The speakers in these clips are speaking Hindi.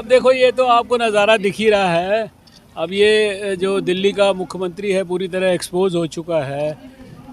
अब देखो, ये तो आपको नज़ारा दिख ही रहा है। अब ये जो दिल्ली का मुख्यमंत्री है पूरी तरह एक्सपोज हो चुका है।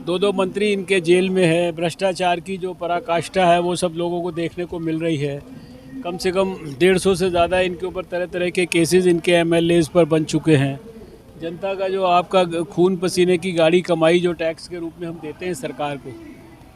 दो मंत्री इनके जेल में है। भ्रष्टाचार की जो पराकाष्ठा है वो सब लोगों को देखने को मिल रही है। कम से कम 150 से ज़्यादा इनके ऊपर तरह तरह के केसेस इनके एमएलएज पर बन चुके हैं। जनता का जो आपका खून पसीने की गाड़ी कमाई जो टैक्स के रूप में हम देते हैं सरकार को,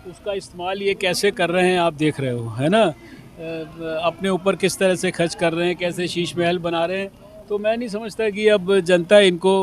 उसका इस्तेमाल ये कैसे कर रहे हैं आप देख रहे हो, है ना। अपने ऊपर किस तरह से खर्च कर रहे हैं, कैसे शीश महल बना रहे हैं। तो मैं नहीं समझता कि अब जनता इनको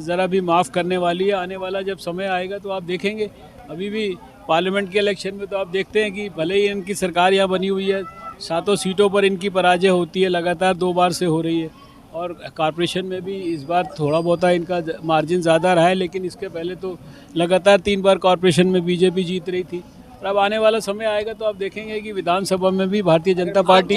ज़रा भी माफ़ करने वाली है। आने वाला जब समय आएगा तो आप देखेंगे। अभी भी पार्लियामेंट के इलेक्शन में तो आप देखते हैं कि भले ही इनकी सरकार यहाँ बनी हुई है, 7 सीटों पर इनकी पराजय होती है, लगातार 2 बार से हो रही है। और कॉर्पोरेशन में भी इस बार थोड़ा बहुत इनका मार्जिन ज़्यादा रहा है, लेकिन इसके पहले तो लगातार 3 बार कॉर्पोरेशन में बीजेपी जीत रही थी। और अब आने वाला समय आएगा तो आप देखेंगे कि विधानसभा में भी भारतीय जनता पार्टी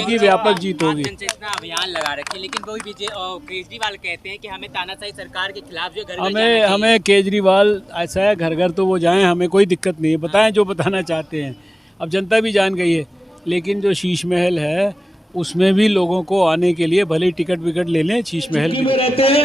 की व्यापक जीत होगी। अभियान लगा रखे, लेकिन वो केजरीवाल कहते हैं कि हमें तानाशाही सरकार के खिलाफ जो हमें केजरीवाल ऐसा है, घर घर तो वो जाएं, हमें कोई दिक्कत नहीं है, बताएं जो बताना चाहते हैं। अब जनता भी जान गई है, लेकिन जो शीश महल है उसमें भी लोगों को आने के लिए भले टिकट विकट ले लें, शीश महल में रहते हैं।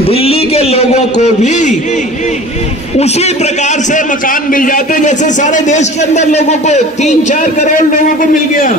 दिल्ली के लोगों को भी उसी प्रकार से मकान मिल जाते जैसे सारे देश के अंदर लोगों को 3-4 करोड़ लोगों को मिल गया।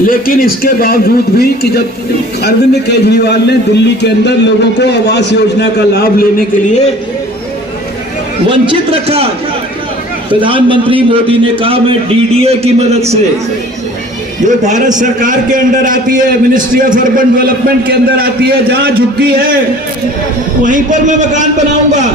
लेकिन इसके बावजूद भी कि जब अरविंद केजरीवाल ने दिल्ली के अंदर लोगों को आवास योजना का लाभ लेने के लिए वंचित रखा, प्रधानमंत्री मोदी ने कहा मैं डीडीए की मदद से, जो भारत सरकार के अंडर आती है, मिनिस्ट्री ऑफ अर्बन डेवलपमेंट के अंदर आती है, जहां झुग्गी है वहीं पर मैं मकान बनाऊंगा।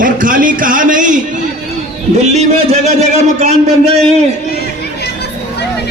और खाली कहा नहीं, दिल्ली में जगह जगह मकान बन रहे हैं।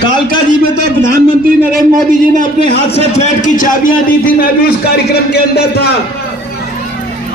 कालका जी में तो प्रधानमंत्री नरेंद्र मोदी जी ने अपने हाथ से फ्लैट की चाबियां दी थी, मैं भी उस कार्यक्रम के अंदर था।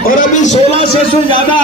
और अभी 1600 से ज्यादा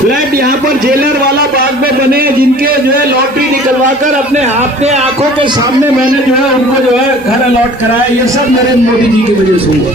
फ्लैट यहाँ पर जेलर वाला बाग में बने, जिनके जो है लॉटरी निकलवाकर अपने आंखों के सामने मैंने जो है उनको जो है घर अलॉट कराया। ये सब नरेंद्र मोदी जी की वजह से हुआ।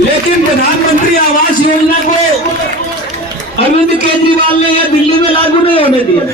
लेकिन प्रधानमंत्री आवास योजना को अरविंद केजरीवाल ने यह दिल्ली में लागू नहीं होने दिया।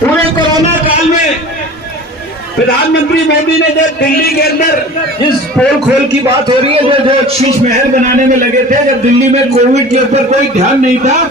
पूरे कोरोना काल में प्रधानमंत्री मोदी ने जब दिल्ली के अंदर जिस पोल खोल की बात हो रही है, जो शीश महल बनाने में लगे थे, जब दिल्ली में कोविड के ऊपर कोई ध्यान नहीं था,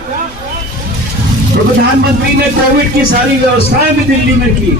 तो प्रधानमंत्री ने कोविड की सारी व्यवस्थाएं भी दिल्ली में की।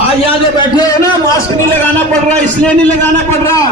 आज यहाँ जो बैठे हो ना, मास्क नहीं लगाना पड़ रहा। इसलिए नहीं लगाना पड़ रहा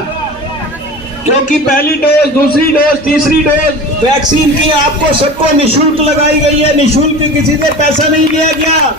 क्योंकि पहली डोज, दूसरी डोज, तीसरी डोज वैक्सीन की आपको सबको निःशुल्क लगाई गई है। निःशुल्क किसी से पैसा नहीं लिया गया।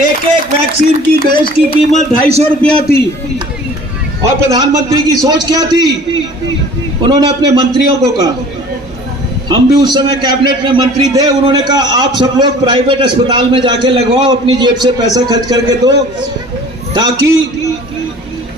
एक वैक्सीन की डोज की कीमत 250 रुपया थी। और प्रधानमंत्री की सोच क्या थी? उन्होंने अपने मंत्रियों को कहा, हम भी उस समय कैबिनेट में मंत्री थे, उन्होंने कहा आप सब लोग प्राइवेट अस्पताल में जाके लगवाओ, अपनी जेब से पैसा खर्च करके दो, ताकि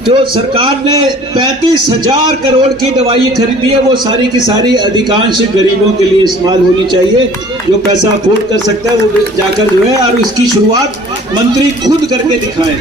जो सरकार ने 35,000 करोड़ की दवाई खरीदी है वो सारी की सारी अधिकांश गरीबों के लिए इस्तेमाल होनी चाहिए। जो पैसा अफोर्ड कर सकता है वो जाकर जो है, और इसकी शुरुआत मंत्री खुद करके दिखाएं।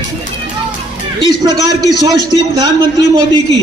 इस प्रकार की सोच थी प्रधानमंत्री मोदी की।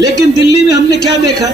लेकिन दिल्ली में हमने क्या देखा?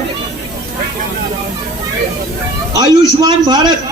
आयुष्मान भारत,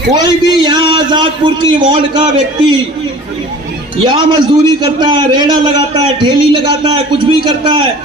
कोई भी यहाँ आजादपुर की वार्ड का व्यक्ति यहाँ मजदूरी करता है, रेड़ा लगाता है, ठेली लगाता है, कुछ भी करता है,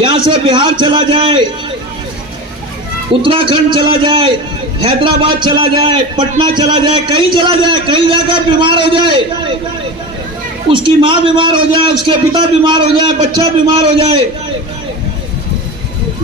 यहाँ से बिहार चला जाए, उत्तराखंड चला जाए, हैदराबाद चला जाए, पटना चला जाए, कहीं चला जाए, कहीं जाकर बीमार हो जाए, उसकी माँ बीमार हो जाए, उसके पिता बीमार हो जाए, बच्चा बीमार हो जाए,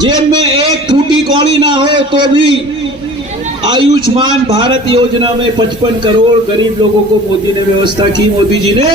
जेब में एक टूटी कौड़ी ना हो तो भी आयुष्मान भारत योजना में 55 करोड़ गरीब लोगों को मोदी ने व्यवस्था की। मोदी जी ने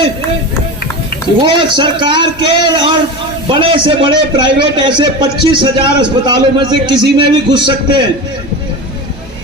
वो सरकार के और बड़े से बड़े प्राइवेट ऐसे 25,000 अस्पतालों में से किसी में भी घुस सकते हैं।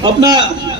अपना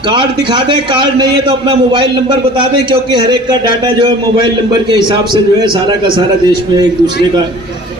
कार्ड दिखा दें, कार्ड नहीं है तो अपना मोबाइल नंबर बता दें, क्योंकि हर एक का डाटा जो है मोबाइल नंबर के हिसाब से जो है सारा का सारा देश में एक दूसरे का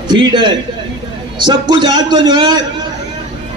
फीड है। सब कुछ आज तो जो है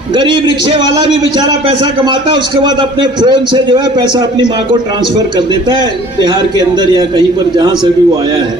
गरीब रिक्शे वाला भी बेचारा पैसा कमाता है, उसके बाद अपने फोन से जो है पैसा अपनी माँ को ट्रांसफर कर देता है, बिहार के अंदर या कहीं पर जहां से भी वो आया है।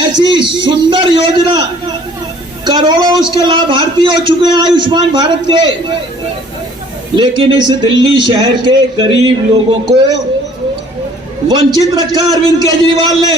ऐसी सुंदर योजना, करोड़ों उसके लाभार्थी हो चुके हैं आयुष्मान भारत के। लेकिन इस दिल्ली शहर के गरीब लोगों को वंचित रखा अरविंद केजरीवाल ने,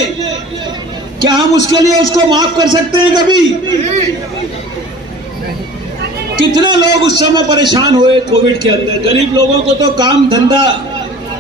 क्या हम उसके लिए उसको माफ कर सकते हैं कभी? कितने लोग उस समय परेशान हुए कोविड के अंदर। गरीब लोगों को तो काम धंधा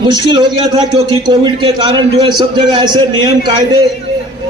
मुश्किल हो गया था, क्योंकि कोविड के कारण जो है सब जगह ऐसे नियम कायदे,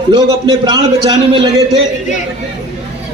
लोग अपने प्राण बचाने में लगे थे।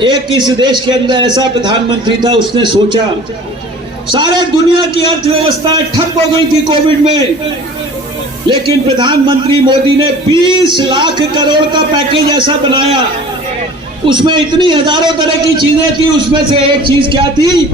एक इस देश के अंदर ऐसा प्रधानमंत्री था, उसने सोचा, सारे दुनिया की अर्थव्यवस्था ठप हो गई थी कोविड में, लेकिन प्रधानमंत्री मोदी ने 20 लाख करोड़ का पैकेज ऐसा बनाया, उसमें इतनी हजारों तरह की चीजें थी। उसमें से एक चीज क्या थी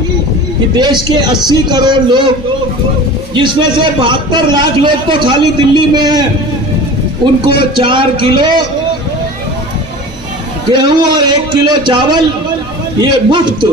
कि देश के 80 करोड़ लोग, जिसमें से 72 लाख लोग तो खाली दिल्ली में हैं, उनको 4 किलो गेहूं और 1 किलो चावल ये मुफ्त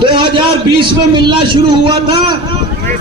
2020 में मिलना शुरू हुआ था।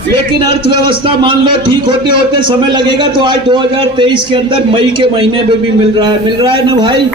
लेकिन अर्थव्यवस्था मान लो ठीक होते होते समय लगेगा, तो आज 2023 के अंदर मई के महीने में भी मिल रहा है ना भाई।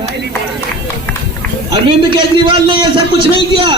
अरविंद केजरीवाल ने ऐसा कुछ नहीं किया,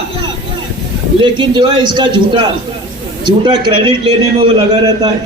लेकिन जो है इसका झूठा क्रेडिट लेने में वो लगा रहता है।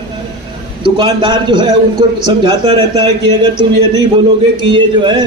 दुकानदार जो है उनको समझाता रहता है कि अगर तुम ये नहीं बोलोगे कि ये जो है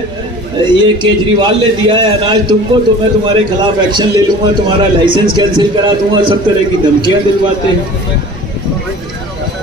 ये केजरीवाल ने दिया है अनाज तुमको, तो मैं तुम्हारे खिलाफ एक्शन ले लूंगा, तुम्हारा लाइसेंस कैंसिल करा दूंगा, सब तरह की धमकियां दिलवाते हैं।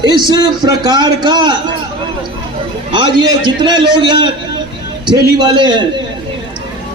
इस प्रकार का आज ये जितने लोग यहाँ ठेली वाले हैं,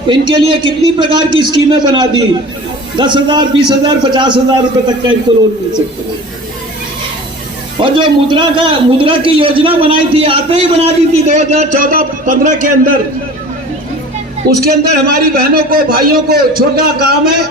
इनके लिए कितनी प्रकार की स्कीमें बना दी। 10,000, 20,000, 50,000 रुपए तक का इनको लोन मिल सकता है। और जो मुद्रा की योजना बनाई थी, आते ही बना दी थी 2014-15 के अंदर। उसके अंदर हमारी बहनों को, भाइयों को छोटा काम है,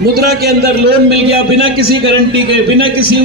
मुद्रा के अंदर लोन मिल गया बिना किसी गारंटी के, बिना किसी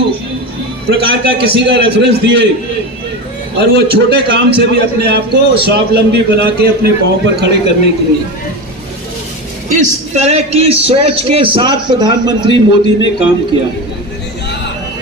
प्रकार का किसी का रेफरेंस दिए, और वो छोटे काम से भी अपने आप को स्वावलंबी बना के अपने पांव पर खड़े करने के लिए इस तरह की सोच के साथ प्रधानमंत्री मोदी ने काम किया।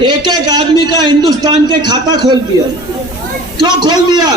एक एक आदमी का हिंदुस्तान के खाता खोल दिया। क्यों खोल दिया?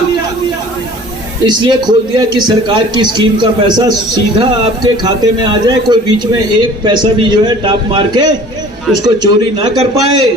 इसलिए खोल दिया कि सरकार की स्कीम का पैसा सीधा आपके खाते में आ जाए, कोई बीच में एक पैसा भी जो है टाप मार के उसको चोरी ना कर पाए।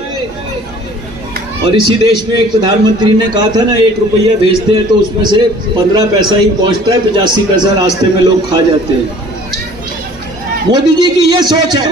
और इसी देश में एक प्रधानमंत्री ने कहा था ना, 1 रुपया भेजते हैं तो उसमें से 15 पैसा ही पहुंचता है, 85 पैसा रास्ते में लोग खा जाते हैं। मोदी जी की ये सोच है।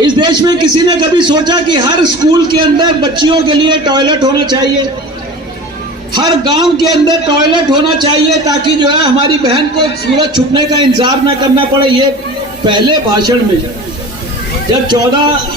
इस देश में किसी ने कभी सोचा कि हर स्कूल के अंदर बच्चियों के लिए टॉयलेट होना चाहिए, हर गांव के अंदर टॉयलेट होना चाहिए, ताकि जो है हमारी बहन को सूरज छुपने का इंतजार ना करना पड़े। ये पहले भाषण में जब 14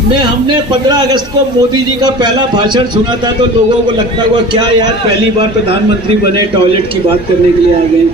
में हमने 15 अगस्त को मोदी जी का पहला भाषण सुना था, तो लोगों को लगता हुआ क्या यार पहली बार प्रधानमंत्री बने, टॉयलेट की बात करने के लिए आ गए।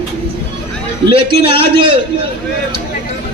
लेकिन आज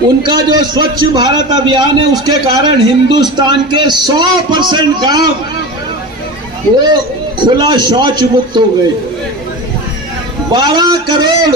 उनका जो स्वच्छ भारत अभियान है, उसके कारण हिंदुस्तान के 100% गांव वो खुला शौच मुक्त हो गए। 12 करोड़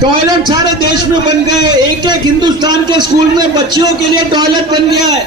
टॉयलेट सारे देश में बन गए। एक एक हिंदुस्तान के स्कूल में बच्चियों के लिए टॉयलेट बन गया है।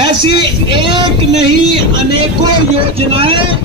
ऐसी एक नहीं अनेकों योजनाएं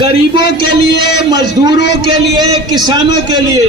गरीबों के लिए, मजदूरों के लिए, किसानों के लिए।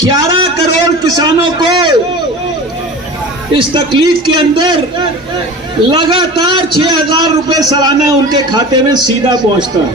11 करोड़ किसानों को इस तकलीफ के अंदर लगातार 6,000 रुपए सालाना उनके खाते में सीधा पहुंचता है।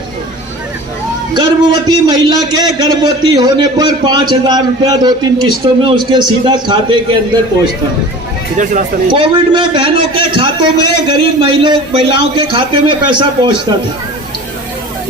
गर्भवती महिला के गर्भवती होने पर 5,000 रुपया 2-3 किस्तों में उसके सीधा खाते के अंदर पहुंचता है। कोविड में बहनों के खातों में, गरीब महिलाओं के खाते में पैसा पहुंचता था।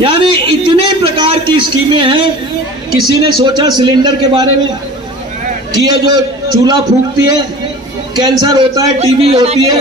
यानी इतने प्रकार की स्कीमें हैं। किसी ने सोचा सिलेंडर के बारे में कि ये जो चूल्हा फूंकती है, कैंसर होता है, टीबी होती है,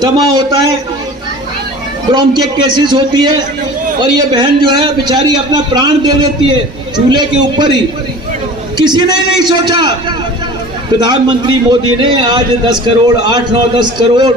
दमा होता है, ब्रोंकियोकेसिस होती है, और ये बहन जो है बेचारी अपना प्राण दे देती है चूल्हे के ऊपर ही। किसी ने नहीं सोचा। प्रधानमंत्री मोदी ने आज 10 करोड़ 8-9-10 करोड़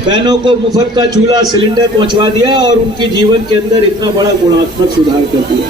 बहनों को मुफ्त का चूल्हा सिलेंडर पहुंचवा दिया और उनके जीवन के अंदर इतना बड़ा गुणात्मक सुधार कर दिया।